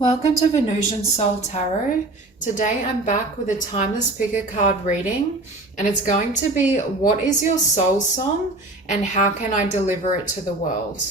Welcome to Venusian Soul Tarot. Today I'm back with a timeless pick a card reading, and it's going to be what is your soul song and how can I deliver it to the world?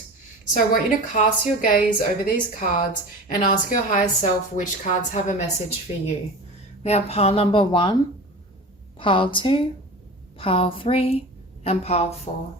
So I want you to cast your gaze over these cards and ask your higher self which cards have a message for you. We have pile number 1, pile 2, pile 3, and pile 4.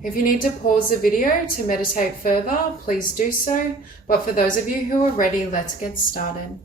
If you need to pause the video to meditate further, please do so. But for those of you who are ready, let's get started.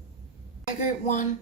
Group 1.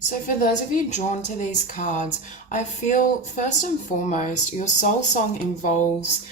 So for those of you drawn to these cards, I feel first and foremost, your soul song involves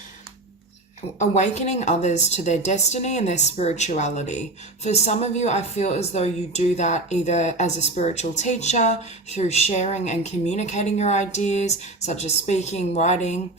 awakening others to their destiny and their spirituality. For some of you, I feel as though you do that either as a spiritual teacher, through sharing and communicating your ideas, such as speaking, writing.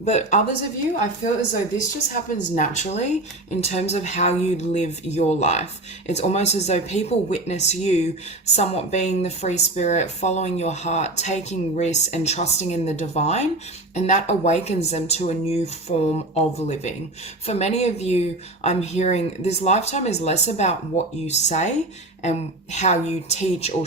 But others of you, I feel as though this just happens naturally in terms of how you live your life. It's almost as though people witness you somewhat being the free spirit, following your heart, taking risks and trusting in the divine, and that awakens them to a new form of living. For many of you, I'm hearing this lifetime is less about what you say and how you teach or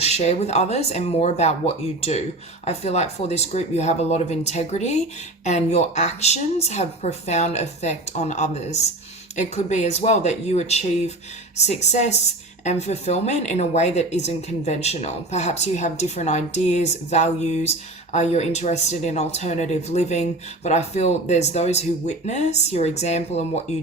share with others and more about what you do. I feel like for this group, you have a lot of integrity and your actions have profound effect on others. It could be as well that you achieve success and fulfillment in a way that isn't conventional. Perhaps you have different ideas, values, you're interested in alternative living, but I feel there's those who witness your example and what you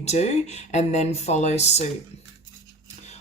do and then follow suit.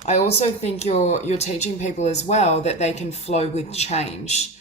I also think you're teaching people as well that they can flow with change.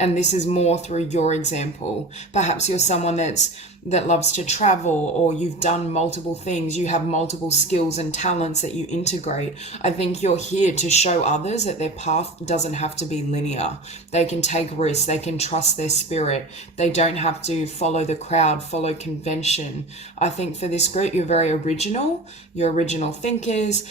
And this is more through your example. Perhaps you're someone that loves to travel, or you've done multiple things. You have multiple skills and talents that you integrate. I think you're here to show others that their path doesn't have to be linear. They can take risks. They can trust their spirit. They don't have to follow the crowd, follow convention. I think for this group, you're very original. You're original thinkers.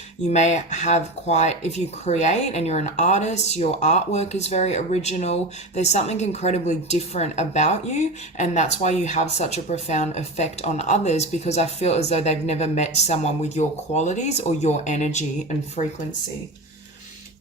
You may have if you create and you're an artist, your artwork is very original. There's something incredibly different about you, and that's why you have such a profound effect on others, because I feel as though they've never met someone with your qualities or your energy and frequency.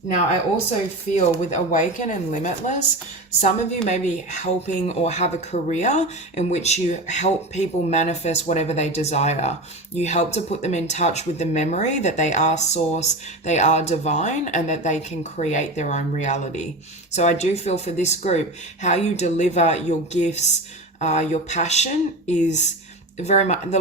Now, I also feel with Awaken and Limitless, some of you may be helping or have a career in which you help people manifest whatever they desire. You help to put them in touch with the memory that they are source, they are divine, and that they can create their own reality. So I do feel for this group, how you deliver your gifts, your passion is very much, the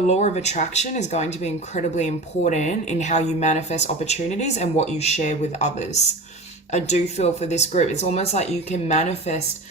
law of attraction is going to be incredibly important in how you manifest opportunities and what you share with others. I do feel for this group, it's almost like you can manifest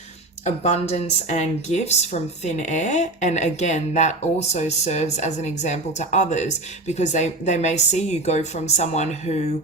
abundance and gifts from thin air. And again, that also serves as an example to others, because they may see you go from someone who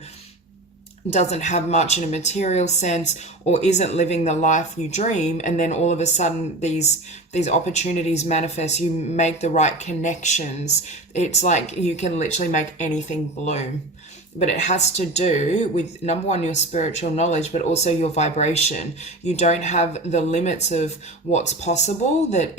doesn't have much in a material sense or isn't living the life you dream, and then all of a sudden these opportunities manifest. You make the right connections. It's like you can literally make anything bloom. But it has to do with, number one, your spiritual knowledge, but also your vibration. You don't have the limits of what's possible that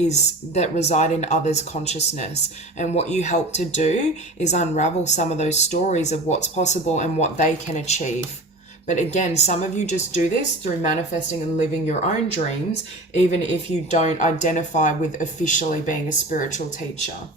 reside in others' consciousness. And what you help to do is unravel some of those stories of what's possible and what they can achieve. But again, some of you just do this through manifesting and living your own dreams, even if you don't identify with officially being a spiritual teacher.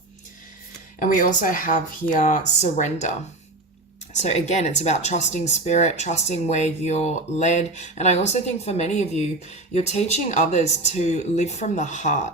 And we also have here surrender. So again, it's about trusting spirit, trusting where you're led. And I also think for many of you, you're teaching others to live from the heart,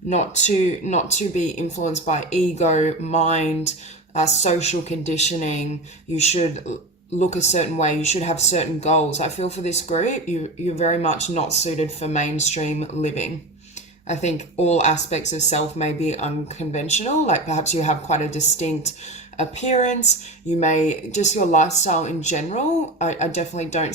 not to be influenced by ego, mind, social conditioning. You should look a certain way. You should have certain goals. I feel for this group, you're very much not suited for mainstream living. I think all aspects of self may be unconventional, like perhaps you have quite a distinct appearance. You may, just your lifestyle in general, I definitely don't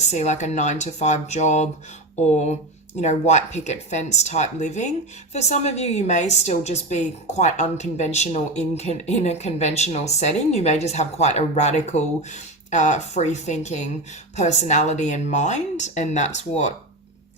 see like a 9-to-5 job or, white picket fence type living. For some of you, you may still just be quite unconventional in a conventional setting. You may just have quite a radical, free-thinking personality and mind, and that's what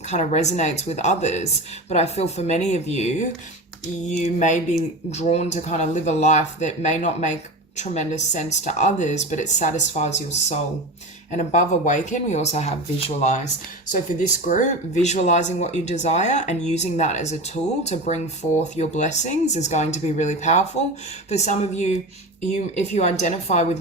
kind of resonates with others. But I feel for many of you, you may be drawn to kind of live a life that may not make tremendous sense to others, but it satisfies your soul. And above awaken, we also have visualize. So for this group, visualizing what you desire and using that as a tool to bring forth your blessings is going to be really powerful. For some of you, if you identify with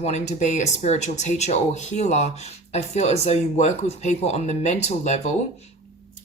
wanting to be a spiritual teacher or healer, I feel as though you work with people on the mental level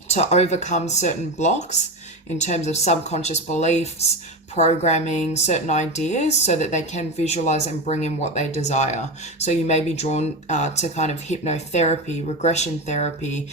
to overcome certain blocks in terms of subconscious beliefs, programming, certain ideas, so that they can visualize and bring in what they desire. So you may be drawn to kind of hypnotherapy, regression therapy.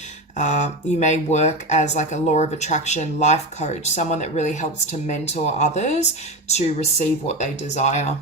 You may work as like a law of attraction life coach, someone that really helps to mentor others to receive what they desire.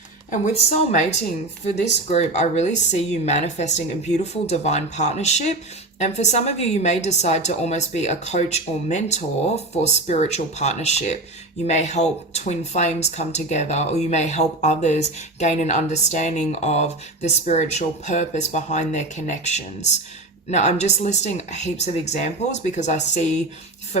And with soul mating, for this group, I really see you manifesting a beautiful divine partnership. And for some of you, you may decide to almost be a coach or mentor for spiritual partnership. You may help twin flames come together, or you may help others gain an understanding of the spiritual purpose behind their connections. Now, I'm just listing heaps of examples because I see for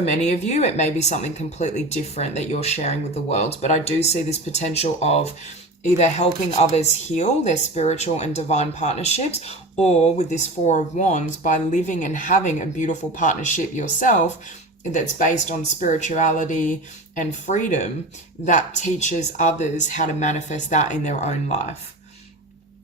many of you, it may be something completely different that you're sharing with the world. But I do see this potential of either helping others heal their spiritual and divine partnerships, or with this Four of Wands, by living and having a beautiful partnership yourself that's based on spirituality and freedom that teaches others how to manifest that in their own life.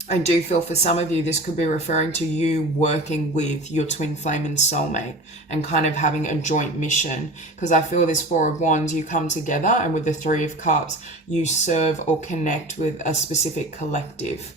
I do feel for some of you, this could be referring to you working with your twin flame and soulmate and kind of having a joint mission. Because I feel this Four of Wands, you come together, and with the Three of Cups, you serve or connect with a specific collective.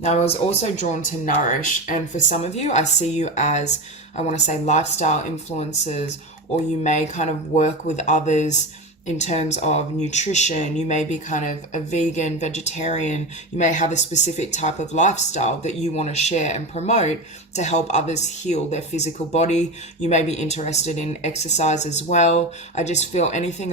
Now, I was also drawn to nourish. And for some of you, I see you as, I want to say, lifestyle influencers, or you may kind of work with others in terms of nutrition. You may be kind of a vegan, vegetarian. You may have a specific type of lifestyle that you want to share and promote to help others heal their physical body. You may be interested in exercise as well. I just feel anything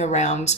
around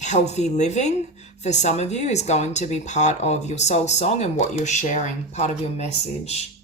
healthy living for some of you is going to be part of your soul song and what you're sharing, part of your message.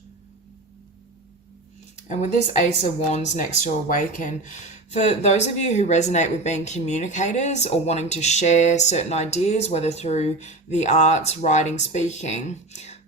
And with this Ace of Wands next to Awaken, for those of you who resonate with being communicators or wanting to share certain ideas, whether through the arts, writing, speaking,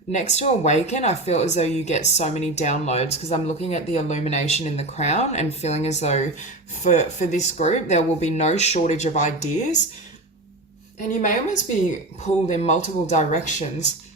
next to Awaken, I feel as though you get so many downloads, because I'm looking at the illumination in the crown and feeling as though for this group, there will be no shortage of ideas. And you may almost be pulled in multiple directions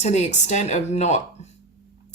to the extent of not...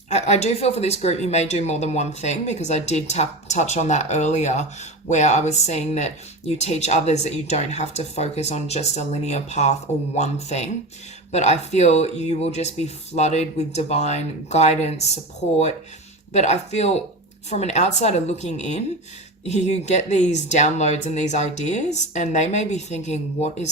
I do feel for this group, you may do more than one thing, because I did touch on that earlier, where I was seeing that you teach others that you don't have to focus on just a linear path or one thing. But I feel you will just be flooded with divine guidance, support. But I feel from an outsider looking in, you get these downloads and these ideas, and they may be thinking, what is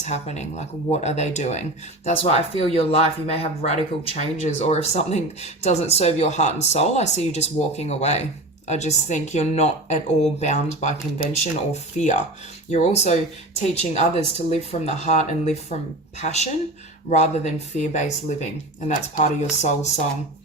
happening? Like, what are they doing? That's why I feel your life, you may have radical changes, or if something doesn't serve your heart and soul, I see you just walking away. I just think you're not at all bound by convention or fear. You're also teaching others to live from the heart and live from passion rather than fear-based living. And that's part of your soul song.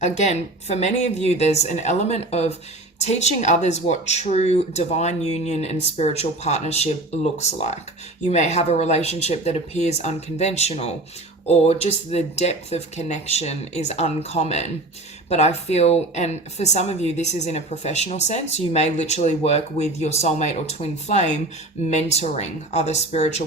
Again, for many of you, there's an element of teaching others what true divine union and spiritual partnership looks like. You may have a relationship that appears unconventional, or just the depth of connection is uncommon. But I feel, and for some of you, this is in a professional sense, you may literally work with your soulmate or twin flame, mentoring other spiritual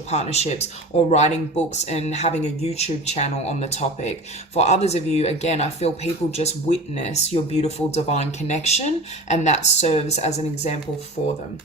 partnerships, or writing books and having a YouTube channel on the topic. For others of you, again, I feel people just witness your beautiful divine connection, and that serves as an example for them.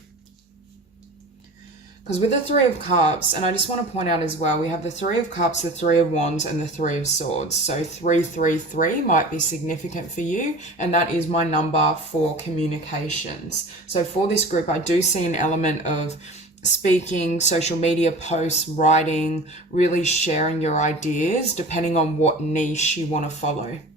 Because with the Three of Cups, and I just want to point out as well, we have the Three of Cups, the Three of Wands, and the Three of Swords. So 333 might be significant for you, and that is my number for communications. So for this group, I do see an element of speaking, social media posts, writing, really sharing your ideas, depending on what niche you want to follow.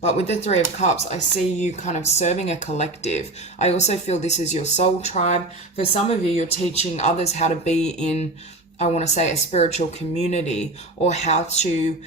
But with the Three of Cups, I see you kind of serving a collective. I also feel this is your soul tribe. For some of you, you're teaching others how to be in, I want to say, a spiritual community, or how to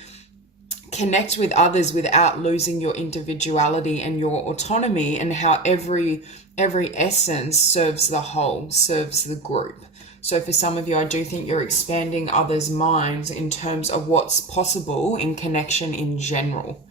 connect with others without losing your individuality and your autonomy, and how every essence serves the whole, serves the group. So for some of you, I do think you're expanding others' minds in terms of what's possible in connection in general.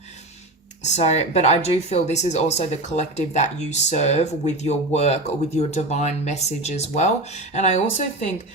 So, but I do feel this is also the collective that you serve with your work or with your divine message as well. And I also think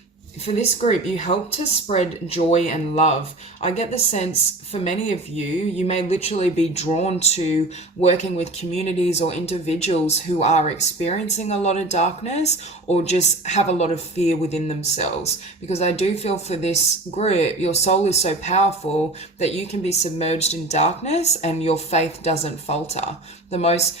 for this group, you help to spread joy and love. I get the sense for many of you, you may literally be drawn to working with communities or individuals who are experiencing a lot of darkness or just have a lot of fear within themselves. Because I do feel for this group, your soul is so powerful that you can be submerged in darkness and your faith doesn't falter. The most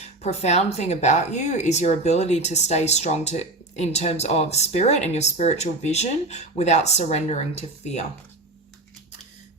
profound thing about you is your ability to stay strong in terms of spirit and your spiritual vision without surrendering to fear.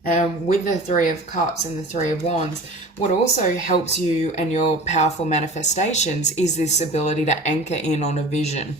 And with the Three of Cups and the Three of Wands, what also helps you and your powerful manifestations is this ability to anchor in on a vision.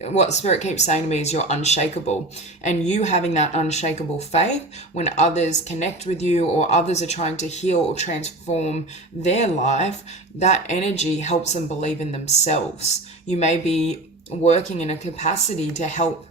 What Spirit keeps saying to me is you're unshakable, and you having that unshakable faith when others connect with you or others are trying to heal or transform their life, that energy helps them believe in themselves. You may be working in a capacity to help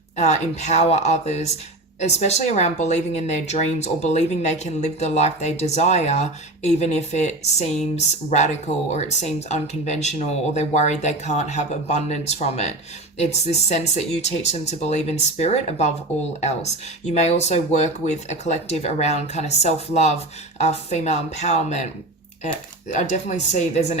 empower others, especially around believing in their dreams or believing they can live the life they desire, even if it seems radical or it seems unconventional or they're worried they can't have abundance from it. It's this sense that you teach them to believe in spirit above all else. You may also work with a collective around kind of self-love, female empowerment. I definitely see there's an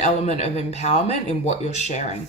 element of empowerment in what you're sharing.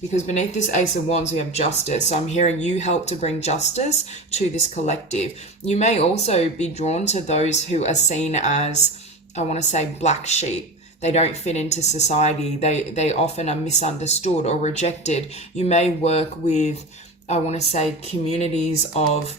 Because beneath this Ace of Wands, we have justice. So I'm hearing you help to bring justice to this collective. You may also be drawn to those who are seen as, I want to say, black sheep. They don't fit into society. They often are misunderstood or rejected. You may work with, I want to say, communities of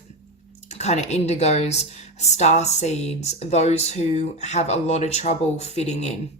kind of indigos, star seeds, those who have a lot of trouble fitting in.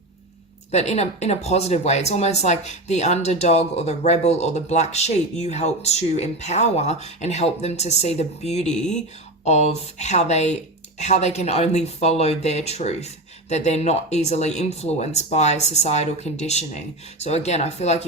But in a positive way. It's almost like the underdog or the rebel or the black sheep. You help to empower and help them to see the beauty of how they can only follow their truth, that they're not easily influenced by societal conditioning. So again, I feel like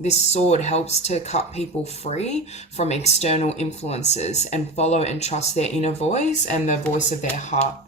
this sword helps to cut people free from external influences and follow and trust their inner voice and the voice of their heart.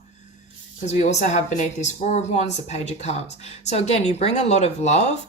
Because we also have beneath this Four of Wands, the Page of Cups. So again, you bring a lot of love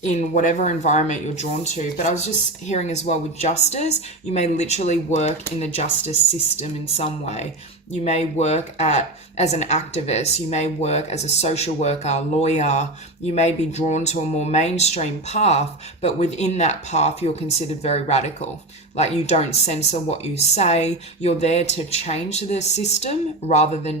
in whatever environment you're drawn to. But I was just hearing as well with justice, you may literally work in the justice system in some way. You may work as an activist. You may work as a social worker, lawyer. You may be drawn to a more mainstream path, but within that path, you're considered very radical. Like you don't censor what you say. You're there to change the system rather than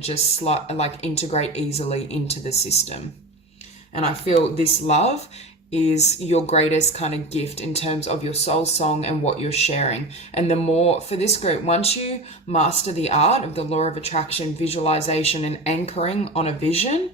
just integrate easily into the system. And I feel this love is your greatest kind of gift in terms of your soul song and what you're sharing. And the more for this group, once you master the art of the law of attraction, visualization, and anchoring on a vision,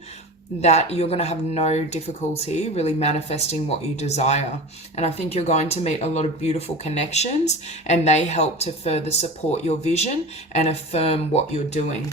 that you're going to have no difficulty really manifesting what you desire. And I think you're going to meet a lot of beautiful connections, and they help to further support your vision and affirm what you're doing.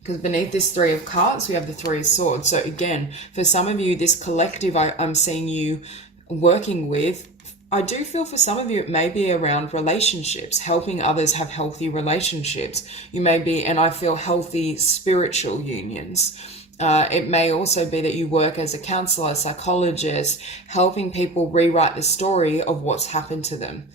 Because beneath this Three of Cups, we have the Three of Swords. So again, for some of you, this collective I'm seeing you working with, I do feel for some of you, it may be around relationships, helping others have healthy relationships. You may be, and I feel, healthy spiritual unions. It may also be that you work as a counselor, psychologist, helping people rewrite the story of what's happened to them.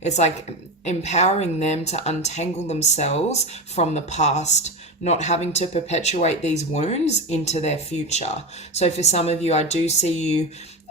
It's like empowering them to untangle themselves from the past, not having to perpetuate these wounds into their future. So for some of you, I do see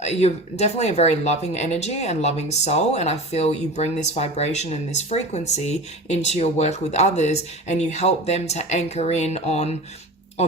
you're definitely a very loving energy and loving soul. And I feel you bring this vibration and this frequency into your work with others, and you help them to anchor in on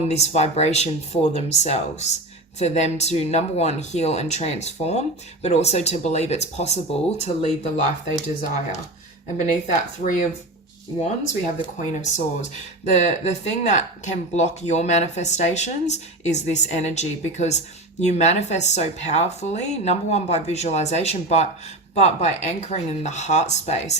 this vibration for themselves, for them to, number one, heal and transform, but also to believe it's possible to lead the life they desire. And beneath that Three of Wands, we have the Queen of Swords. The thing that can block your manifestations is this energy, because you manifest so powerfully, number one, by visualization, but by anchoring in the heart space.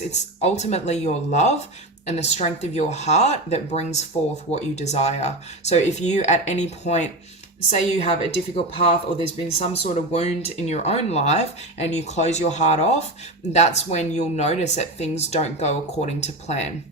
It's ultimately your love and the strength of your heart that brings forth what you desire. So if you at any point say you have a difficult path or there's been some sort of wound in your own life and you close your heart off, that's when you'll notice that things don't go according to plan.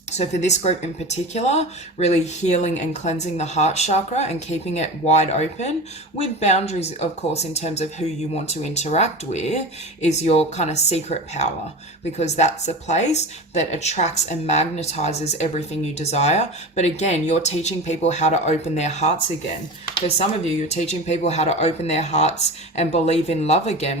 So for this group in particular, really healing and cleansing the heart chakra and keeping it wide open with boundaries, of course, in terms of who you want to interact with, is your kind of secret power, because that's a place that attracts and magnetizes everything you desire. But again, you're teaching people how to open their hearts again. For some of you, you're teaching people how to open their hearts and believe in love again,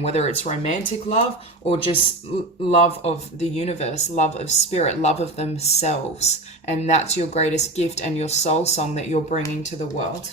whether it's romantic love or just love of the universe, love of spirit, love of themselves. And that's your greatest gift and your soul song that you're bringing to the world.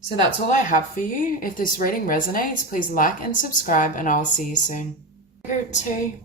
So that's all I have for you. If this reading resonates, please like and subscribe, and I'll see you soon. Group 2.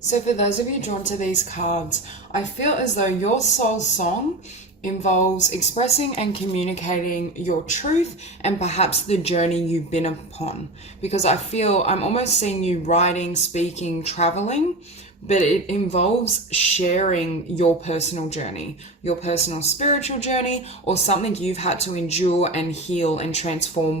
So for those of you drawn to these cards, I feel as though your soul song involves expressing and communicating your truth and perhaps the journey you've been upon. Because I feel I'm almost seeing you writing, speaking, traveling, but it involves sharing your personal journey, your personal spiritual journey, or something you've had to endure and heal and transform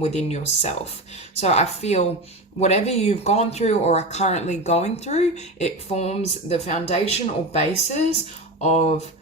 within yourself. So I feel whatever you've gone through or are currently going through, it forms the foundation or basis of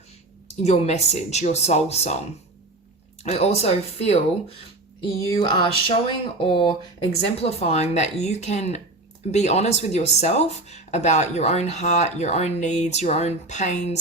your message, your soul song. I also feel you are showing or exemplifying that you can be honest with yourself about your own heart, your own needs, your own pain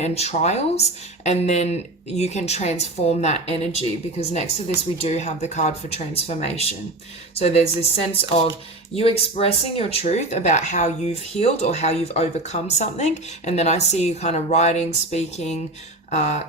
and trials, and then you can transform that energy, because next to this we do have the card for transformation. So there's this sense of you expressing your truth about how you've healed or how you've overcome something, and then I see you kind of writing, speaking,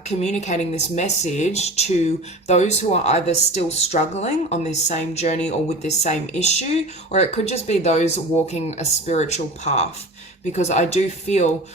communicating this message to those who are either still struggling on this same journey or with this same issue, or it could just be those walking a spiritual path. Because I do feel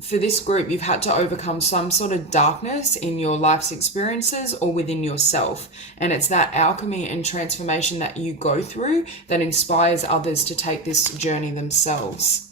for this group, you've had to overcome some sort of darkness in your life's experiences or within yourself. And it's that alchemy and transformation that you go through that inspires others to take this journey themselves.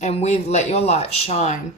And with Let Your Light Shine,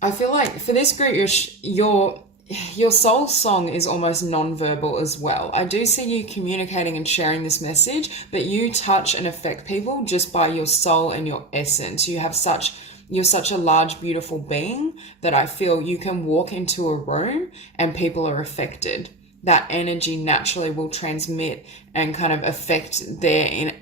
I feel like for this group, your soul song is almost non-verbal as well. I do see you communicating and sharing this message, but you touch and affect people just by your soul and your essence. You're such a large, beautiful being that I feel you can walk into a room and people are affected. That energy naturally will transmit and kind of affect their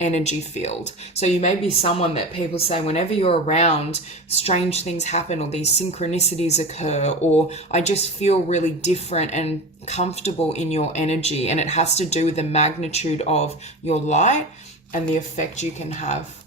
energy field. So you may be someone that people say whenever you're around, strange things happen or these synchronicities occur, or I just feel really different and comfortable in your energy. And it has to do with the magnitude of your light and the effect you can have.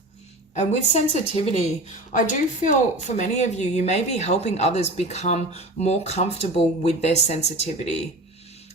And with sensitivity, I do feel for many of you, you may be helping others become more comfortable with their sensitivity.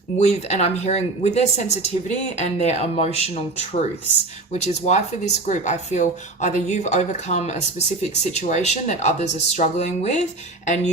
And I'm hearing with their sensitivity and their emotional truths, which is why for this group, I feel either you've overcome a specific situation that others are struggling with, and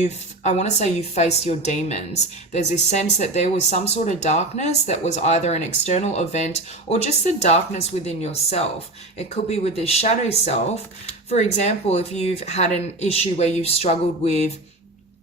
I want to say you've faced your demons. There's this sense that there was some sort of darkness that was either an external event or just the darkness within yourself. It could be with this shadow self. For example, if you've had an issue where you've struggled with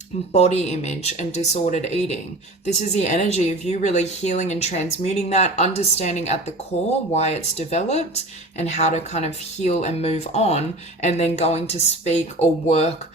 body image and disordered eating, this is the energy of you really healing and transmuting that, understanding at the core why it's developed and how to kind of heal and move on, and then going to speak or work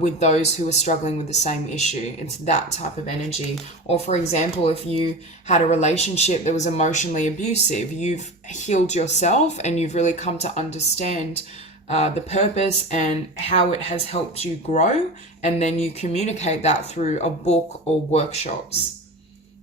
with those who are struggling with the same issue. It's that type of energy. Or for example, if you had a relationship that was emotionally abusive, you've healed yourself and you've really come to understand the purpose and how it has helped you grow, and then you communicate that through a book or workshops.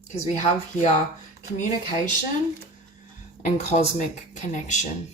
Because we have here communication and cosmic connection.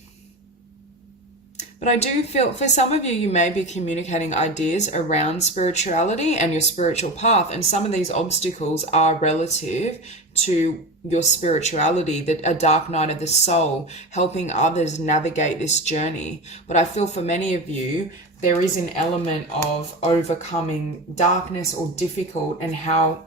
But I do feel for some of you, you may be communicating ideas around spirituality and your spiritual path, and some of these obstacles are relative to your spirituality, a dark night of the soul, helping others navigate this journey. But I feel for many of you, there is an element of overcoming darkness or difficult, and how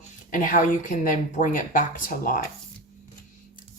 you can then bring it back to light.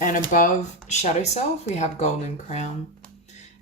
And above shadow self, we have golden crown.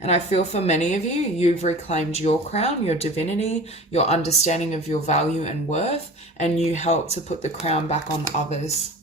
And I feel for many of you, you've reclaimed your crown, your divinity, your understanding of your value and worth, and you help to put the crown back on others.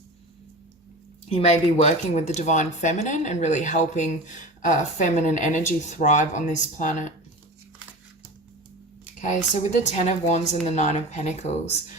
You may be working with the divine feminine and really helping feminine energy thrive on this planet. Okay, so with the Ten of Wands and the Nine of Pentacles,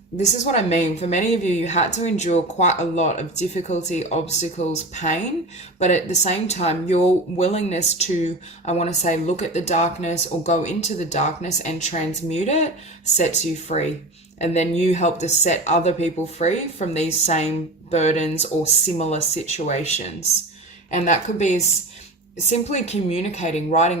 this is what I mean. For many of you, you had to endure quite a lot of difficulty, obstacles, pain, but at the same time, your willingness to, I want to say, look at the darkness or go into the darkness and transmute it sets you free. And then you help to set other people free from these same burdens or similar situations. And that could be simply communicating, writing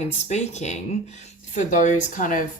and speaking for those kind of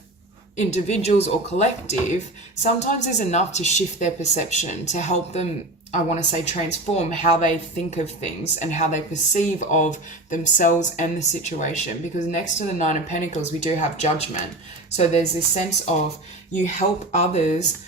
individuals or collective sometimes is enough to shift their perception, to help them, I want to say, transform how they think of things and how they perceive of themselves and the situation. Because next to the Nine of Pentacles, we do have judgment. So there's this sense of you help others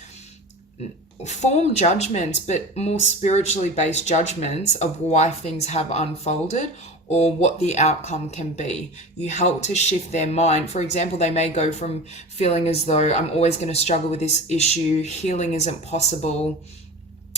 form judgments, but more spiritually based judgments of why things have unfolded or what the outcome can be. You help to shift their mind. For example, they may go from feeling as though I'm always going to struggle with this issue, healing isn't possible,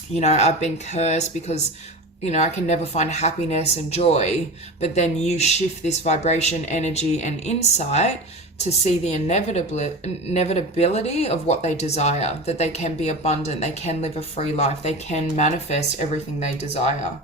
you know, I've been cursed because, you know, I can never find happiness and joy. But then you shift this vibration, energy and insight to see the inevitability of what they desire, that they can be abundant, they can live a free life, they can manifest everything they desire.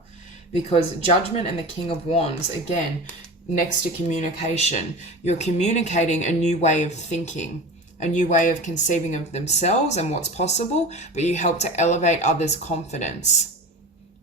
Because judgment and the King of Wands, again, next to communication, you're communicating a new way of thinking, a new way of conceiving of themselves and what's possible, but you help to elevate others' confidence,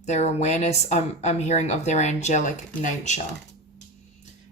their awareness, I'm hearing, of their angelic nature.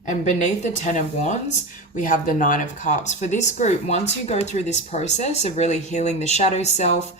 And beneath the Ten of Wands, we have the Nine of Cups. For this group, once you go through this process of really healing the shadow self,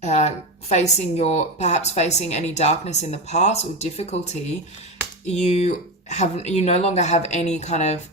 perhaps facing any darkness in the past or difficulty, you no longer have any kind of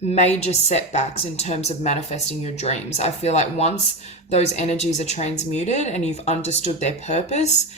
major setbacks in terms of manifesting your dreams. I feel like once those energies are transmuted and you've understood their purpose,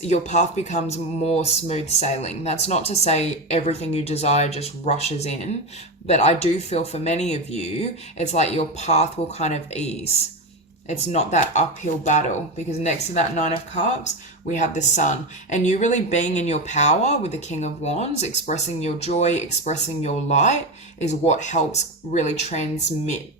your path becomes more smooth sailing. That's not to say everything you desire just rushes in, but I do feel for many of you, it's like your path will kind of ease. It's not that uphill battle, because next to that Nine of Cups, we have the Sun. And you really being in your power with the King of Wands, expressing your joy, expressing your light, is what helps really transmit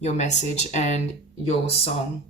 your message and your song.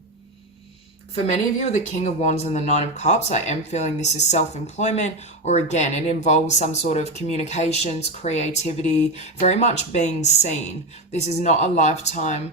For many of you, the King of Wands and the Nine of Cups, I am feeling this is self-employment, or again, it involves some sort of communications, creativity, very much being seen. This is not a lifetime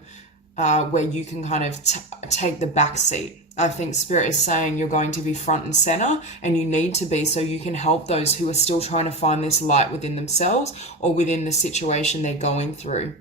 where you can kind of take the back seat. I think Spirit is saying you're going to be front and center, and you need to be, so you can help those who are still trying to find this light within themselves or within the situation they're going through.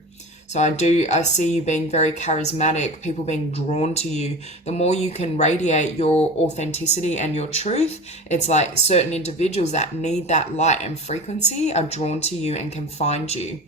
So I see you being very charismatic, people being drawn to you. The more you can radiate your authenticity and your truth, it's like certain individuals that need that light and frequency are drawn to you and can find you.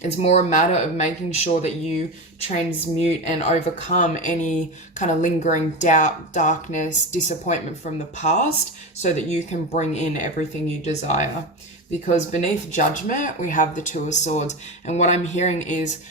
It's more a matter of making sure that you transmute and overcome any kind of lingering doubt, darkness, disappointment from the past, so that you can bring in everything you desire. Because beneath judgment, we have the Two of Swords. And what I'm hearing is,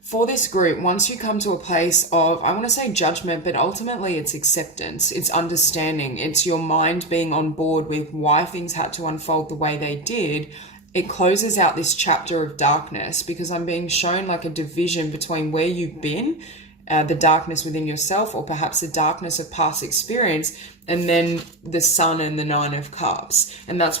for this group, once you come to a place of, I want to say judgment, but ultimately it's acceptance, it's understanding, it's your mind being on board with why things had to unfold the way they did, it closes out this chapter of darkness, because I'm being shown like a division between where you've been, the darkness within yourself, or perhaps the darkness of past experience, and then the Sun and the Nine of Cups. And that's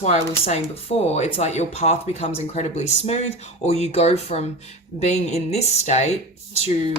why I was saying before, it's like your path becomes incredibly smooth, or you go from being in this state to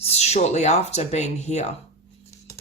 shortly after being here.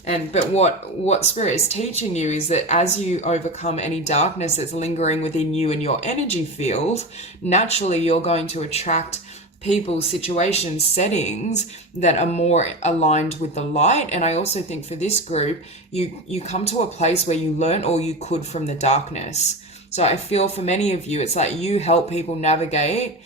But what Spirit is teaching you is that as you overcome any darkness that's lingering within you and your energy field, naturally you're going to attract people, situations, settings that are more aligned with the light. And I also think for this group, you come to a place where you learn all you could from the darkness. So I feel for many of you, it's like you help people navigate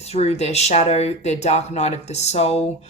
through their shadow, their dark night of the soul.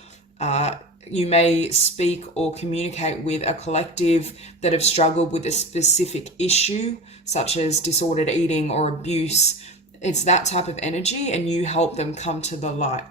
You may speak or communicate with a collective that have struggled with a specific issue, such as disordered eating or abuse. It's that type of energy, and you help them come to the light.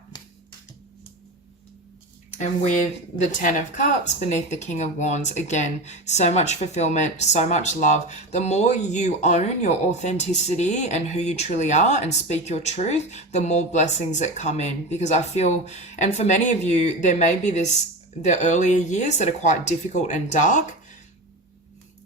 And with the 10 of Cups beneath the King of Wands, again, so much fulfillment, so much love. The more you own your authenticity and who you truly are and speak your truth, the more blessings that come in. Because I feel, and for many of you, there may be the earlier years that are quite difficult and dark.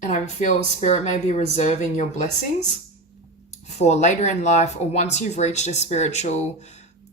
And I feel Spirit may be reserving your blessings for later in life, or once you've reached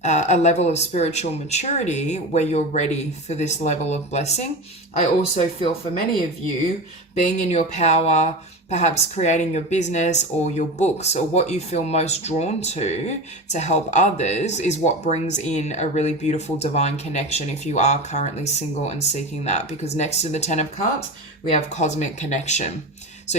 a level of spiritual maturity where you're ready for this level of blessing. I also feel for many of you, being in your power, perhaps creating your business or your books or what you feel most drawn to help others is what brings in a really beautiful divine connection if you are currently single and seeking that. Because next to the 10 of Cups, we have cosmic connection. So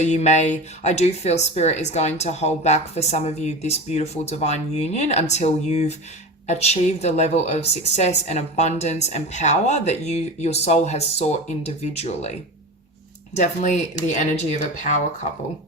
I do feel Spirit is going to hold back for some of you this beautiful divine union until you've achieve the level of success and abundance and power that your soul has sought individually. Definitely the energy of a power couple.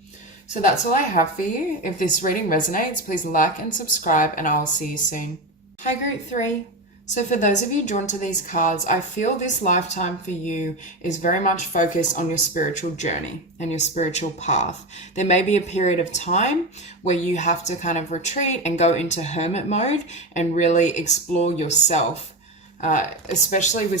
So that's all I have for you. If this reading resonates, please like and subscribe, and I'll see you soon. Hi, Group 3. So for those of you drawn to these cards, I feel this lifetime for you is very much focused on your spiritual journey and your spiritual path. There may be a period of time where you have to kind of retreat and go into hermit mode and really explore yourself, especially with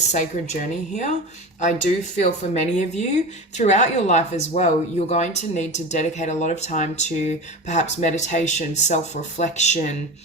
sacred journey here. I do feel for many of you throughout your life as well, you're going to need to dedicate a lot of time to perhaps meditation, self-reflection,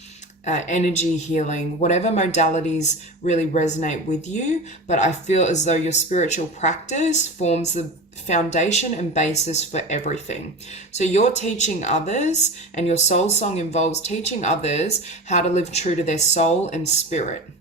energy healing, whatever modalities really resonate with you. But I feel as though your spiritual practice forms the foundation and basis for everything. So you're teaching others, and your soul song involves teaching others how to live true to their soul and spirit,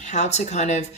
how to kind of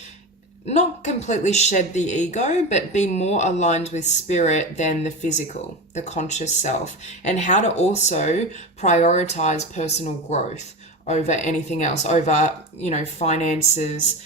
not completely shed the ego, but be more aligned with spirit than the physical, the conscious self, and how to also prioritize personal growth over anything else, over, finances,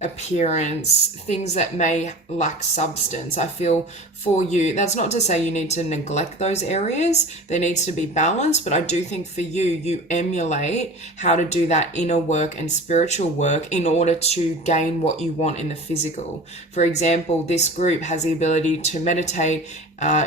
appearance, things that may lack substance. I feel for you, that's not to say you need to neglect those areas. There needs to be balance, but I do think for you emulate how to do that inner work and spiritual work in order to gain what you want in the physical. For example, this group has the ability to meditate,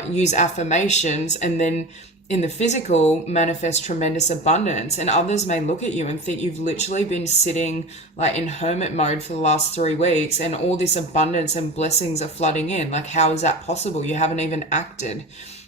use affirmations, and then in the physical manifest tremendous abundance. And others may look at you and think you've literally been sitting like in hermit mode for the last 3 weeks and all this abundance and blessings are flooding in. Like, how is that possible? You haven't even acted.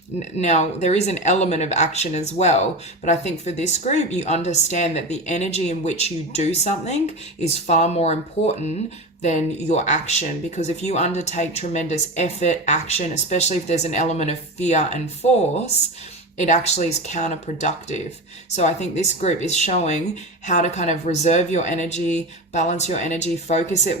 Now, there is an element of action as well, but I think for this group, you understand that the energy in which you do something is far more important than your action. Because if you undertake tremendous effort, action, especially if there's an element of fear and force, it actually is counterproductive. So I think this group is showing how to kind of reserve your energy, balance your energy, focus it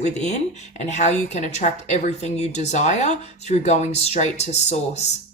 within, and how you can attract everything you desire through going straight to source.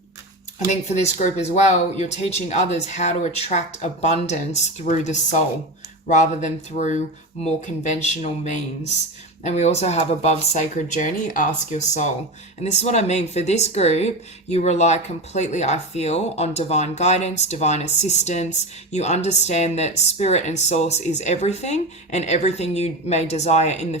I think for this group as well, you're teaching others how to attract abundance through the soul rather than through more conventional means. And we also have above sacred journey, ask your soul. And this is what I mean. For this group, you rely completely, I feel, on divine guidance, divine assistance. You understand that spirit and source is everything, and everything you may desire in the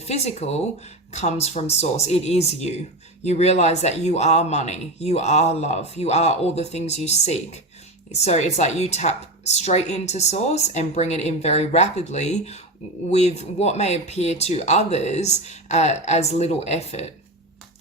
physical comes from source. It is you. You realize that you are money, you are love, you are all the things you seek. So it's like you tap straight into source and bring it in very rapidly with what may appear to others as little effort.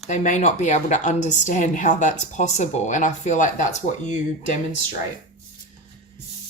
They may not be able to understand how that's possible, and I feel like that's what you demonstrate.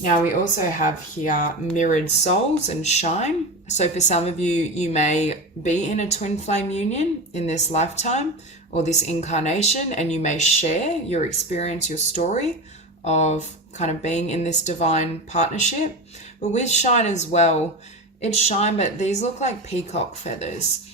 Now we also have here mirrored souls and shine. So for some of you, you may be in a twin flame union in this lifetime or this incarnation, and you may share your experience, your story of kind of being in this divine partnership. But with shine as well, it's shine, but these look like peacock feathers.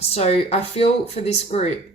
So I feel for this group,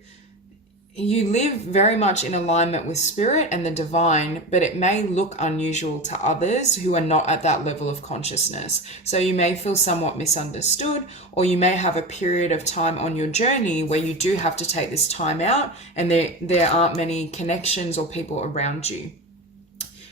you live very much in alignment with spirit and the divine, but it may look unusual to others who are not at that level of consciousness. So you may feel somewhat misunderstood, or you may have a period of time on your journey where you do have to take this time out and there aren't many connections or people around you.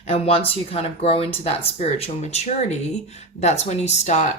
And once you kind of grow into that spiritual maturity, that's when you start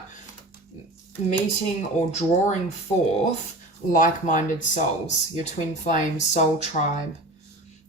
meeting or drawing forth like-minded souls, your twin flame soul tribe.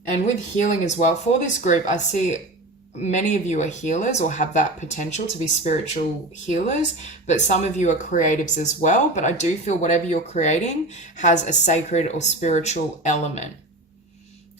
And with healing as well, for this group, I see many of you are healers or have that potential to be spiritual healers, but some of you are creatives as well. But I do feel whatever you're creating has a sacred or spiritual element.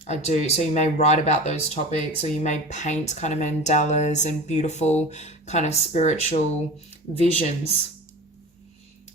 I do. So you may write about those topics, or you may paint kind of mandalas and beautiful kind of spiritual visions.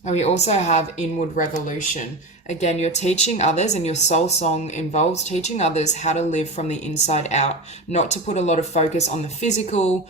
And we also have inward revolution. Again, you're teaching others, and your soul song involves teaching others how to live from the inside out, not to put a lot of focus on the physical,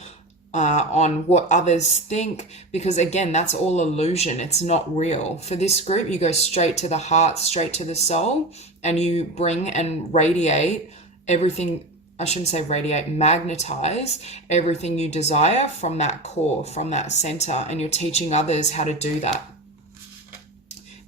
on what others think, because again, that's all illusion. It's not real. For this group, you go straight to the heart, straight to the soul, and you bring and radiate everything. I shouldn't say radiate, magnetize everything you desire from that core, from that center, and you're teaching others how to do that.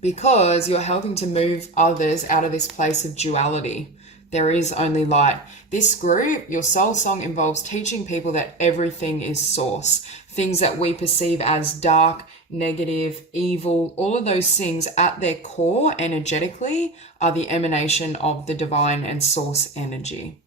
Because you're helping to move others out of this place of duality. There is only light. This group, your soul song, involves teaching people that everything is source. Things that we perceive as dark, negative, evil, all of those things at their core energetically are the emanation of the divine and source energy.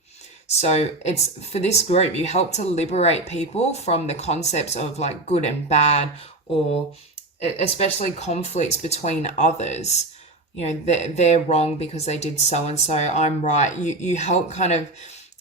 So it's for this group, you help to liberate people from the concepts of like good and bad, or especially conflicts between others. You know, they're wrong because they did so and so, I'm right. You help kind of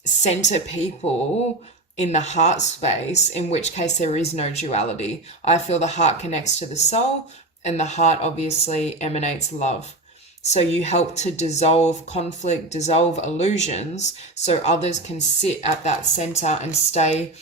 center people in the heart space, in which case there is no duality. I feel the heart connects to the soul, and the heart obviously emanates love. So you help to dissolve conflict, dissolve illusions, so others can sit at that center and stay,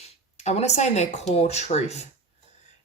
I want to say, in their core truth.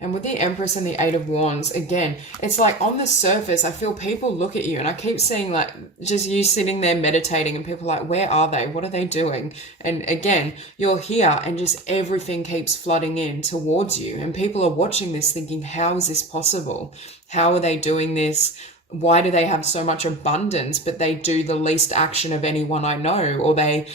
And with the Empress and the Eight of Wands, again, it's like on the surface, I feel people look at you, and I keep seeing like just you sitting there meditating, and people are like, where are they? What are they doing? And again, you're here, and just everything keeps flooding in towards you. And people are watching this thinking, how is this possible? How are they doing this? Why do they have so much abundance, but they do the least action of anyone I know? Or they,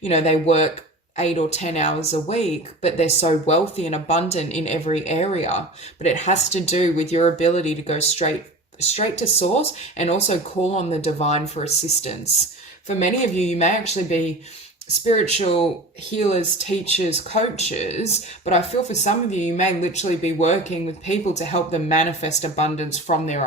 they work 8 or 10 hours a week, but they're so wealthy and abundant in every area. But it has to do with your ability to go straight to source, and also call on the divine for assistance. For many of you, you may actually be spiritual healers, teachers, coaches, but I feel for some of you, you may literally be working with people to help them manifest abundance from their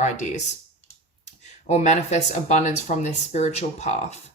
ideas, or manifest abundance from their spiritual path.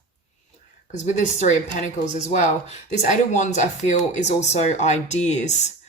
Because with this Three of Pentacles as well, this Eight of Wands, I feel, is also ideas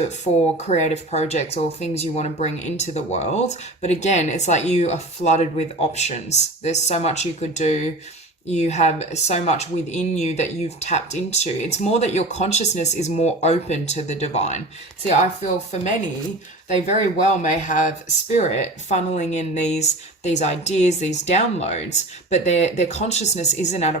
for creative projects or things you want to bring into the world. But again, it's like you are flooded with options. There's so much you could do. You have so much within you that you've tapped into. It's more that your consciousness is more open to the divine. See, I feel for many, they very well may have spirit funneling in these ideas, these downloads, but their consciousness isn't at a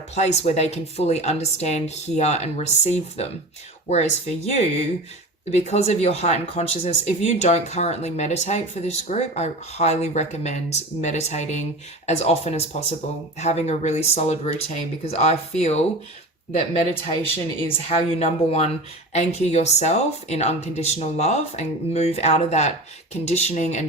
place where they can fully understand, hear, and receive them. Whereas for you, because of your heightened consciousness, if you don't currently meditate for this group, I highly recommend meditating as often as possible, having a really solid routine, because I feel that meditation is how you, number one, anchor yourself in unconditional love and move out of that conditioning and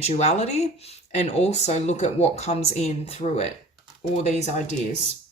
duality, and also look at what comes in through it, all these ideas.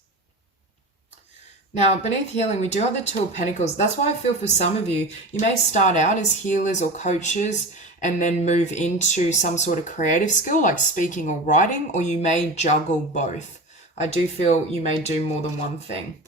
Now, beneath healing, we do have the Two of Pentacles. That's why I feel for some of you, you may start out as healers or coaches and then move into some sort of creative skill like speaking or writing, or you may juggle both. I do feel you may do more than one thing.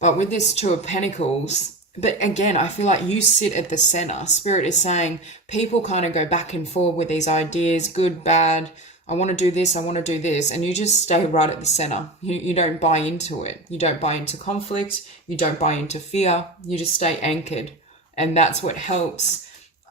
But with this Two of Pentacles, but again, I feel like you sit at the center. Spirit is saying people kind of go back and forth with these ideas, good, bad, I want to do this, I want to do this, and you just stay right at the center. You don't buy into it. You don't buy into conflict. You don't buy into fear. You just stay anchored. And that's what helps.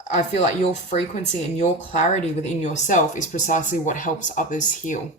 I feel like your frequency and your clarity within yourself is precisely what helps others heal.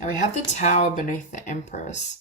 Now we have the Tower beneath the Empress.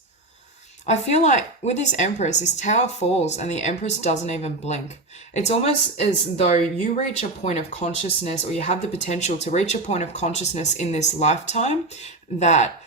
I feel like with this Empress, this tower falls and the Empress doesn't even blink. It's almost as though you reach a point of consciousness, or you have the potential to reach a point of consciousness in this lifetime that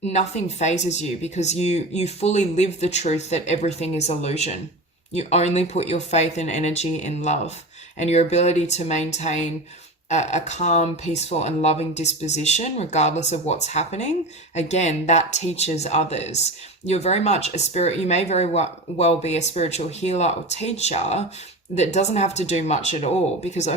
nothing phases you, because you fully live the truth that everything is illusion. You only put your faith and energy in love, and your ability to maintain a calm, peaceful, and loving disposition, regardless of what's happening. Again, that teaches others. You're very much a spirit. You may very well be a spiritual healer or teacher that doesn't have to do much at all, because I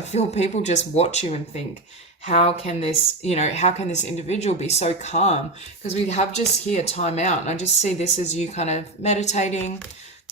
feel people just watch you and think, how can this individual be so calm? Because we have just here time out, and I just see this as you kind of meditating,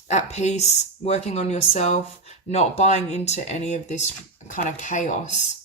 at peace, working on yourself, not buying into any of this kind of chaos.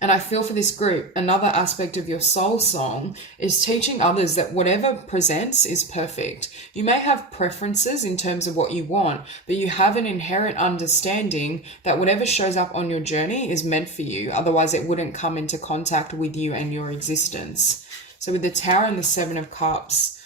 And I feel for this group, another aspect of your soul song is teaching others that whatever presents is perfect. You may have preferences in terms of what you want, but you have an inherent understanding that whatever shows up on your journey is meant for you. Otherwise, it wouldn't come into contact with you and your existence. So with the Tower and the Seven of Cups,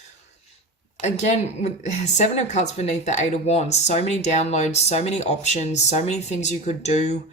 again, with Seven of Cups beneath the Eight of Wands, so many downloads, so many options, so many things you could do,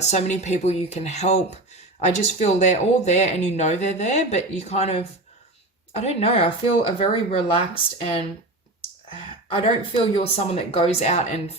so many people you can help. I just feel they're all there and you know they're there, but you kind of, I don't know, I feel a very relaxed, and I don't feel you're someone that goes out and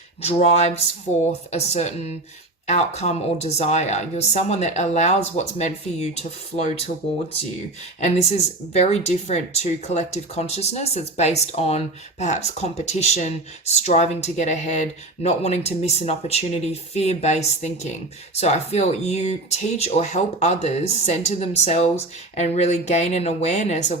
drives forth a certain outcome or desire. You're someone that allows what's meant for you to flow towards you. And this is very different to collective consciousness. It's based on perhaps competition, striving to get ahead, not wanting to miss an opportunity, fear-based thinking. So I feel you teach or help others center themselves and really gain an awareness of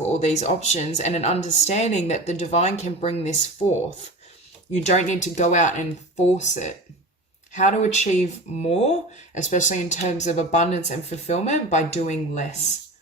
all these options and an understanding that the divine can bring this forth. You don't need to go out and force it. How to achieve more, especially in terms of abundance and fulfillment, by doing less,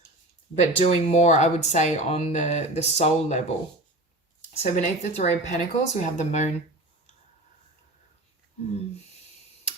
but doing more, I would say, on the soul level. So beneath the Three of Pentacles, we have the Moon.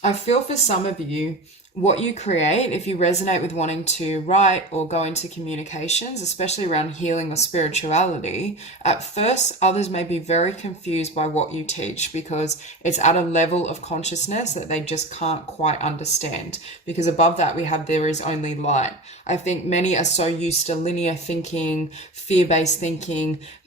I feel for some of you, what you create, if you resonate with wanting to write or go into communications, especially around healing or spirituality, at first others may be very confused by what you teach because it's at a level of consciousness that they just can't quite understand. Because above that we have there is only light. I think many are so used to linear thinking, fear-based thinking,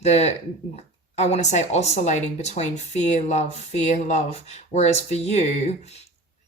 I want to say oscillating between fear, love, whereas for you,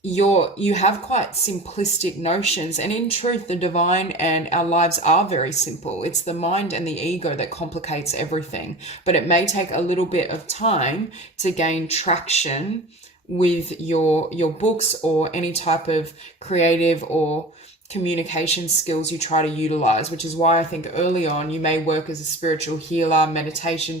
you have quite simplistic notions, and in truth the divine and our lives are very simple. It's the mind and the ego that complicates everything, but it may take a little bit of time to gain traction with your books or any type of creative or communication skills you try to utilize, which is why I think early on you may work as a spiritual healer, meditation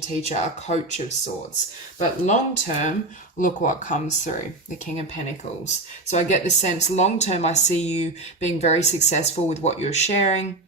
teacher, a coach of sorts. But long term, look what comes through, the King of Pentacles. So I get the sense long term I see you being very successful with what you're sharing,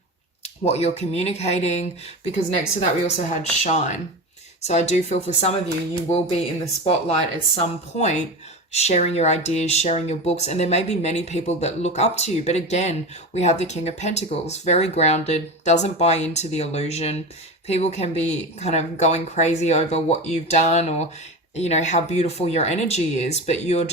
what you're communicating, because next to that we also had Shine. So I do feel for some of you, you will be in the spotlight at some point, sharing your ideas, sharing your books, and there may be many people that look up to you. But again, we have the King of Pentacles, very grounded, doesn't buy into the illusion. People can be kind of going crazy over what you've done or, you know, how beautiful your energy is, but you're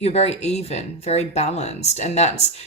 very even, very balanced. And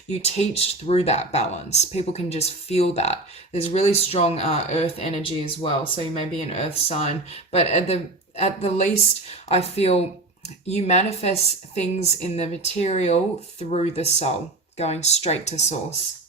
you teach through that balance. People can just feel that. There's really strong earth energy as well. So you may be an earth sign, but at the least, I feel you manifest things in the material through the soul, going straight to source.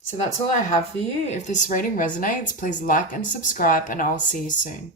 So that's all I have for you. If this reading resonates, please like and subscribe, and I'll see you soon.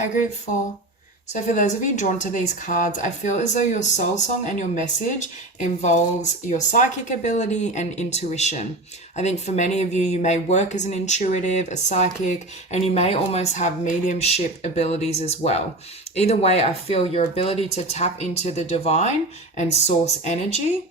Okay, group 4. So for those of you drawn to these cards, I feel as though your soul song and your message involves your psychic ability and intuition. I think for many of you, you may work as an intuitive, a psychic, and you may almost have mediumship abilities as well. Either way, I feel your ability to tap into the divine and source energy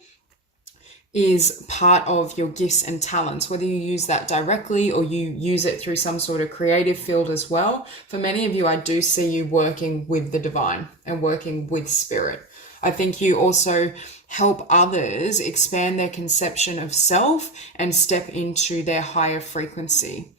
is part of your gifts and talents, whether you use that directly or you use it through some sort of creative field as well. For many of you, I do see you working with the divine and working with spirit. I think you also help others expand their conception of self and step into their higher frequency,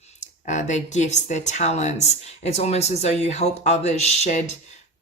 their gifts, their talents. It's almost as though you help others shed,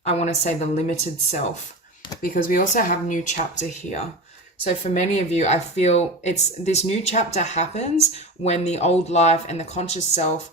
I want to say, the limited self, because we also have new chapter here. So for many of you, I feel this new chapter happens when the old life and the conscious self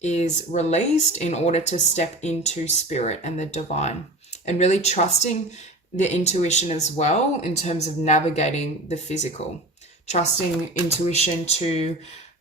is released in order to step into spirit and the divine, and really trusting the intuition as well in terms of navigating the physical, trusting intuition to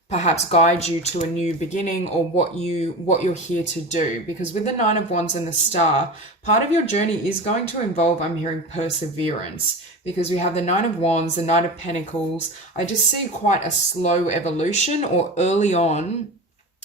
perhaps guide you to a new beginning or what you're here to do. Because with the Nine of Wands and the Star, part of your journey is going to involve, I'm hearing, perseverance, because we have the Nine of Wands, the Knight of Pentacles. I just see quite a slow evolution, or early on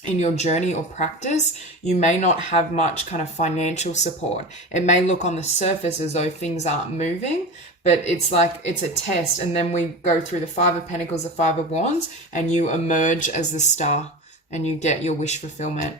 in your journey or practice, you may not have much kind of financial support. It may look on the surface as though things aren't moving, but it's like it's a test. And then we go through the Five of Pentacles, the Five of Wands, and you emerge as the star and you get your wish fulfillment.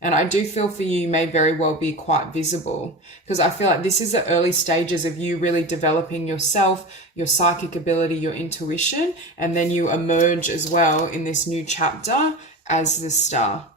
And I do feel for you, you may very well be quite visible, because I feel like this is the early stages of you really developing yourself, your psychic ability, your intuition, and then you emerge as well in this new chapter as the star,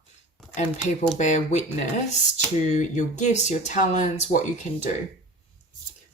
and people bear witness to your gifts, your talents, what you can do,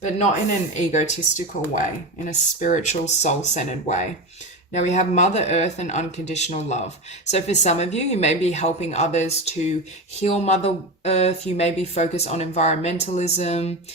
but not in an egotistical way, in a spiritual, soul-centered way. Now we have Mother Earth and unconditional love. So for some of you, you may be helping others to heal Mother Earth. You may be focused on environmentalism,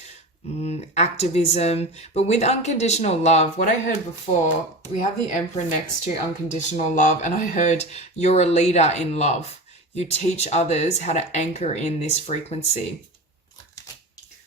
activism. But with unconditional love, what I heard before, we have the Emperor next to unconditional love, and I heard you're a leader in love. You teach others how to anchor in this frequency.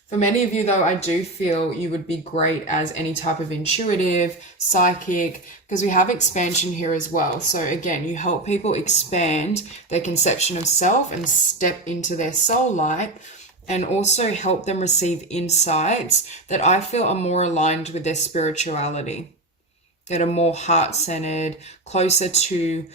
For many of you, though, I do feel you would be great as any type of intuitive, psychic, because we have expansion here as well. So again, you help people expand their conception of self and step into their soul light, and also help them receive insights that I feel are more aligned with their spirituality, that are more heart-centered, closer to...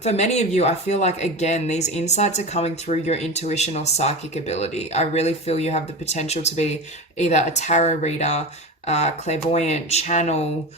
for many of you, I feel like, again, these insights are coming through your intuition or psychic ability. I really feel you have the potential to be either a tarot reader, clairvoyant, channel,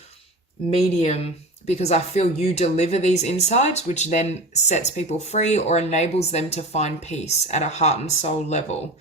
medium, because I feel you deliver these insights, which then sets people free or enables them to find peace at a heart and soul level.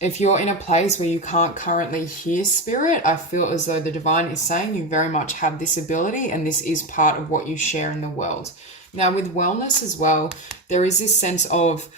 If you're in a place where you can't currently hear spirit, I feel as though the divine is saying you very much have this ability, and this is part of what you share in the world. Now with wellness as well, there is this sense of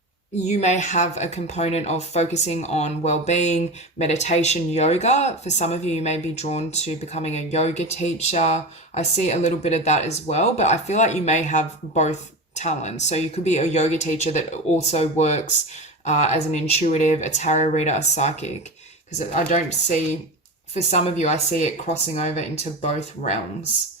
you may have a component of focusing on well-being, meditation, yoga. For some of you, you may be drawn to becoming a yoga teacher. I see a little bit of that as well, but I feel like you may have both talents. So you could be a yoga teacher that also works as an intuitive, a tarot reader, a psychic, because I don't see, for some of you, I see it crossing over into both realms.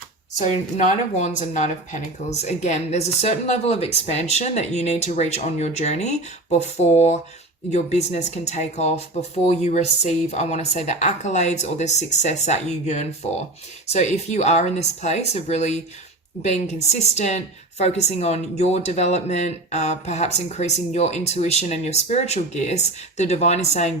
So Nine of Wands and Nine of Pentacles, again, there's a certain level of expansion that you need to reach on your journey before your business can take off, before you receive, I want to say, the accolades or the success that you yearn for. So if you are in this place of really being consistent, focusing on your development, perhaps increasing your intuition and your spiritual gifts, the divine is saying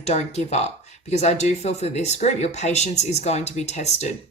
don't give up, because I do feel for this group, your patience is going to be tested.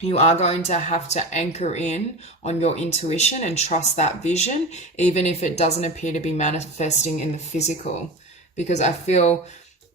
You are going to have to anchor in on your intuition and trust that vision, even if it doesn't appear to be manifesting in the physical, because I feel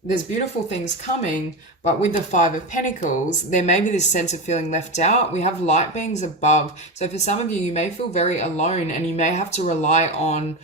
there's beautiful things coming, but with the Five of Pentacles, there may be this sense of feeling left out. We have light beings above. So for some of you, you may feel very alone, and you may have to rely on,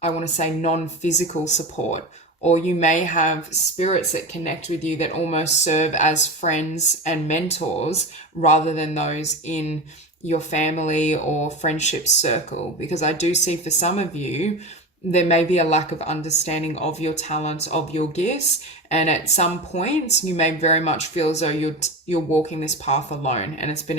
I want to say, non-physical support, or you may have spirits that connect with you that almost serve as friends and mentors rather than those in your family or friendship circle. Because I do see for some of you, there may be a lack of understanding of your talents, of your gifts, and at some points you may very much feel as though you're walking this path alone, and it's been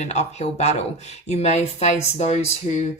an uphill battle. You may face those who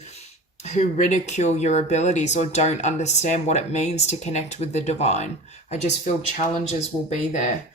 ridicule your abilities or don't understand what it means to connect with the divine. I just feel challenges will be there.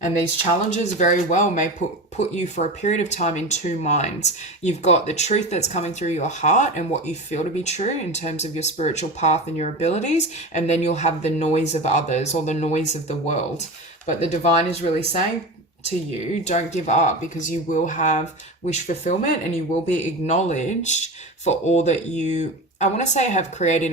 And these challenges very well may put you for a period of time in two minds. You've got the truth that's coming through your heart and what you feel to be true in terms of your spiritual path and your abilities. And then you'll have the noise of others or the noise of the world. But the divine is really saying to you, don't give up, because you will have wish fulfillment and you will be acknowledged for all that you, I want to say, have created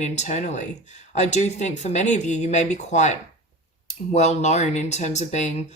internally. I do think for many of you, you may be quite well known in terms of being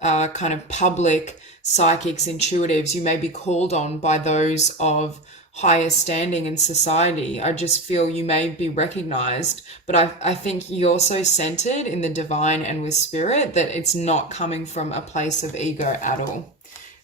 kind of public psychics, intuitives. You may be called on by those of higher standing in society. I just feel you may be recognized, but I think you're so centered in the divine and with spirit that it's not coming from a place of ego at all.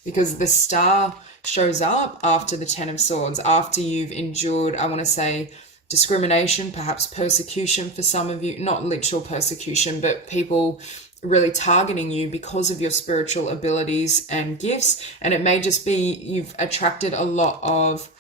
Because the star shows up after the Ten of Swords, after you've endured, I want to say, discrimination, perhaps persecution for some of you, not literal persecution, but people really targeting you because of your spiritual abilities and gifts. And it may just be you've attracted a lot of,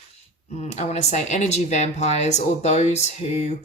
I want to say, energy vampires, or those who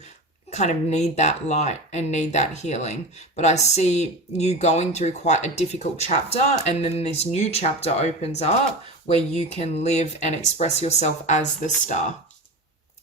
kind of need that light and need that healing. But I see you going through quite a difficult chapter, and then this new chapter opens up where you can live and express yourself as the star.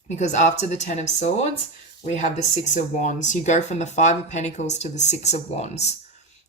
Because after the Ten of Swords, we have the Six of Wands. You go from the Five of Pentacles to the Six of Wands.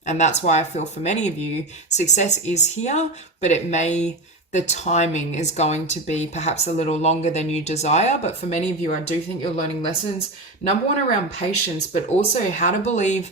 And that's why I feel for many of you, success is here, but the timing is going to be perhaps a little longer than you desire. But for many of you, I do think you're learning lessons. Number one, around patience, but also how to believe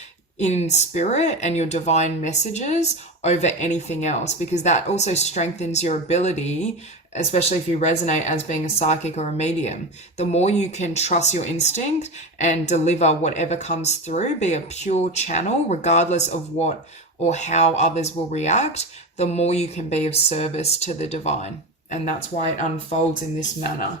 in spirit and your divine messages over anything else, because that also strengthens your ability, especially if you resonate as being a psychic or a medium. The more you can trust your instinct and deliver whatever comes through, be a pure channel, regardless of what or how others will react, the more you can be of service to the divine. And that's why it unfolds in this manner.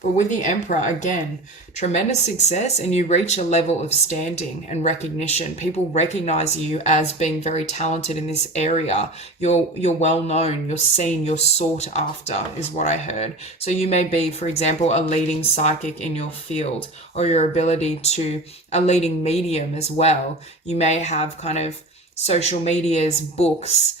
But with the Emperor, again, tremendous success, and you reach a level of standing and recognition. People recognize you as being very talented in this area. You're well known, you're seen, you're sought after, is what I heard. So you may be, for example, a leading psychic in your field, or your ability to a leading medium as well. You may have kind of social medias, books,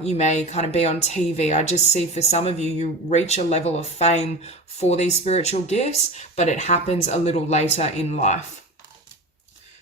you may kind of be on TV. I just see for some of you, you reach a level of fame for these spiritual gifts, but it happens a little later in life.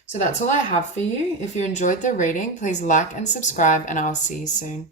So that's all I have for you. If you enjoyed the reading, please like and subscribe, and I'll see you soon.